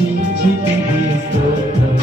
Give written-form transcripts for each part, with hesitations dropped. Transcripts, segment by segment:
రక్షించితివి స్తోత్రం.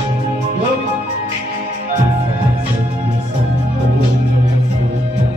సత్య సంపూర్ణ స్తోత్రం.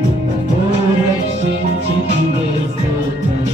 కృపతో రక్షించితివి స్తోత్రం.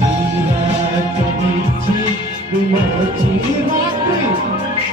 నీరాకనిచ్చి విమోచి రాత్రి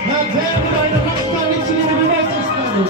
నా దేవుడు ఆయన రక్తాన్నిచ్చి నేను విమోచిస్తాను.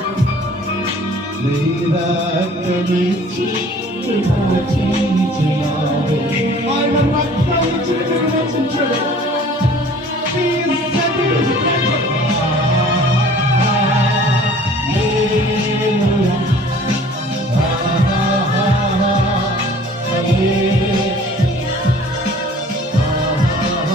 నీరాకనిచ్చి విమోచించినాడు. ఆయన రక్తాన్నిచ్చి నిన్ను విమోచించాడు.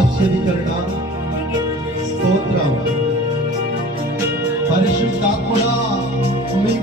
ఆశ్చర్యకరణ స్తోత్రం. పరిశుద్ధాత్ముడా, మీ